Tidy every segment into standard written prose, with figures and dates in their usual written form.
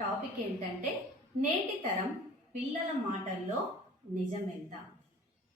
Topic ఏంటంటే నేటి తరం పిల్లల మాటల్లో నిజమెంత.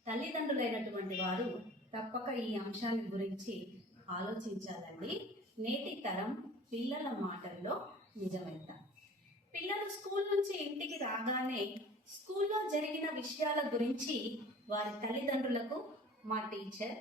తల్లిదండ్రులైనటువంటి వారు తప్పక ఈ అంశాన్ని గురించి ఆలోచించాలండి. నేటి తరం పిల్లల మాటల్లో నిజమెంత. పిల్లలు స్కూల్ నుంచి ఇంటికి రాగానే స్కూల్లో జరిగిన విషయాల గురించి వారి తల్లిదండ్రులకు మా టీచర్,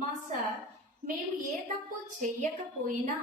మా సార్, మేము ఏ తప్పు చెయ్యకపోయినా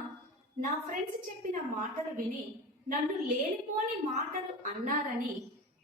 నా ఫ్రెండ్స్ చెప్పిన మాటలు విని నన్ను లేనిపోని మాటలు అన్నారని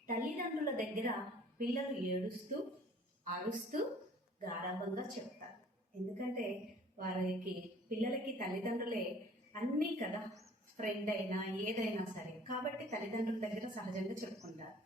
తల్లిదండ్రుల దగ్గర పిల్లలు ఏడుస్తూ అరుస్తూ గారాబంగా చెప్తారు. ఎందుకంటే వారికి పిల్లలకి తల్లిదండ్రులే అన్నీ కదా, ఫ్రెండ్ అయినా ఏదైనా సరే. కాబట్టి తల్లిదండ్రుల దగ్గర సహజంగా చెప్పుకుంటారు.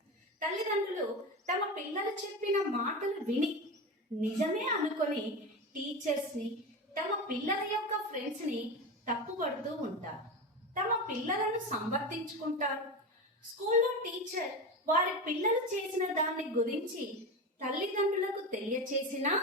తల్లిదండ్రులు తమ పిల్లలు చెప్పిన మాటలు విని నిజమే అనుకొని టీచర్స్ని, తమ పిల్లల యొక్క ఫ్రెండ్స్ని తప్పుపడుతూ ఉంటారు. తమ పిల్లలను సంవర్తించుకుంటారు. స్కూల్లో టీచర్ వారి పిల్లలు చేసిన దాన్ని గురించి తల్లిదండ్రులకు తెలియచేసినా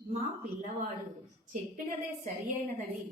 మా పిల్లవాడు చెప్పినదే సరి అయినదని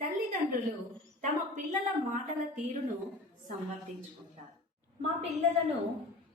తల్లిదండ్రులు తమ పిల్లల మాటల తీరును సమర్థించుకుంటారు. మా పిల్లలను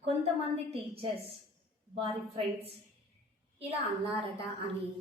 కొంతమంది టీచర్స్ వారి ఫ్రెండ్స్ ఇలా అన్నారట అని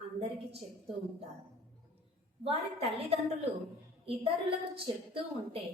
అందరికీ చెప్తూ ఉంటారు. వారి తల్లిదండ్రులు ఇతరులకు చెప్తూ ఉంటే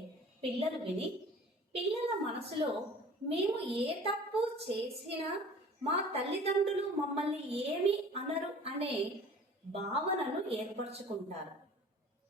పిల్లలు విని పిల్లల మనసులో మేము ఏ తప్పు చేసినా మా తల్లిదండ్రులు మమ్మల్ని ఏమీ అనరు అనే భావనను ఏర్పరచుకుంటారు.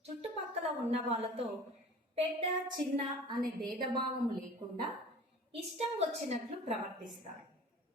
చుట్టుపక్కల ఉన్న వాళ్ళతో పెద్ద చిన్న అనే భేదభావం లేకుండా ఇష్టం వచ్చినట్లు ప్రవర్తిస్తారు.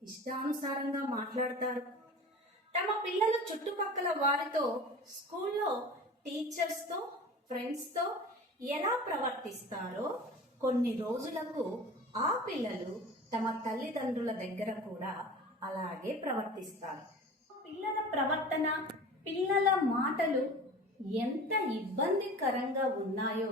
ఇష్టానుసారంగా మాట్లాడతారు. తమ పిల్లలు చుట్టుపక్కల వారితో, స్కూల్లో టీచర్స్తో, ఫ్రెండ్స్తో ఎలా ప్రవర్తిస్తారో కొన్ని రోజులకు ఆ పిల్లలు తమ తల్లిదండ్రుల దగ్గర కూడా అలాగే ప్రవర్తిస్తారు. పిల్లల ప్రవర్తన, పిల్లల మాటలు ఎంత ఇబ్బందికరంగా ఉన్నాయో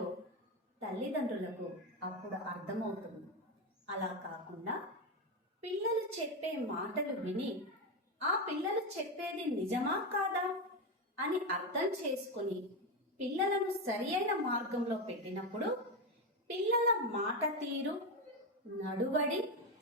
తల్లిదండ్రులకు అప్పుడు అర్థమవుతుంది. అలా కాకుండా పిల్లలు చెప్పే మాటలు విని ఆ పిల్లలు చెప్పేది నిజమా కాదా అని అర్థం చేసుకుని పిల్లలను సరి అయిన మార్గంలో పెట్టినప్పుడు పిల్లల మాట తీరు, నడువడి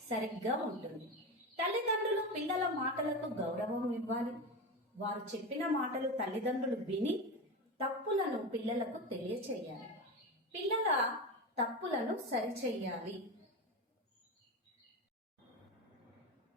సరిగ్గా ఉంటుంది. తల్లిదండ్రులు పిల్లల మాటలకు గౌరవం ఇవ్వాలి. వారు చెప్పిన మాటలు తల్లిదండ్రులు విని తప్పులను పిల్లలకు తెలియచేయాలి. పిల్లల తప్పులను సరిచేయాలి.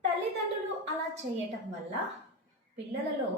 తల్లిదండ్రులు అలా చేయటం వల్ల పిల్లలలో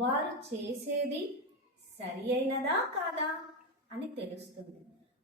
వారు చేసేది సరి అయినదా కాదా అని తెలుస్తుంది.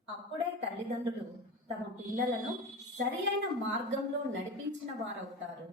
అప్పుడే తల్లిదండ్రులు తమ పిల్లలను సరి అయిన మార్గంలో నడిపించిన వారవుతారు.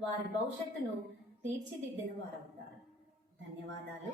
వారి భవిష్యత్తును తీర్చిదిద్దిన వారవుతారు. ధన్యవాదాలు.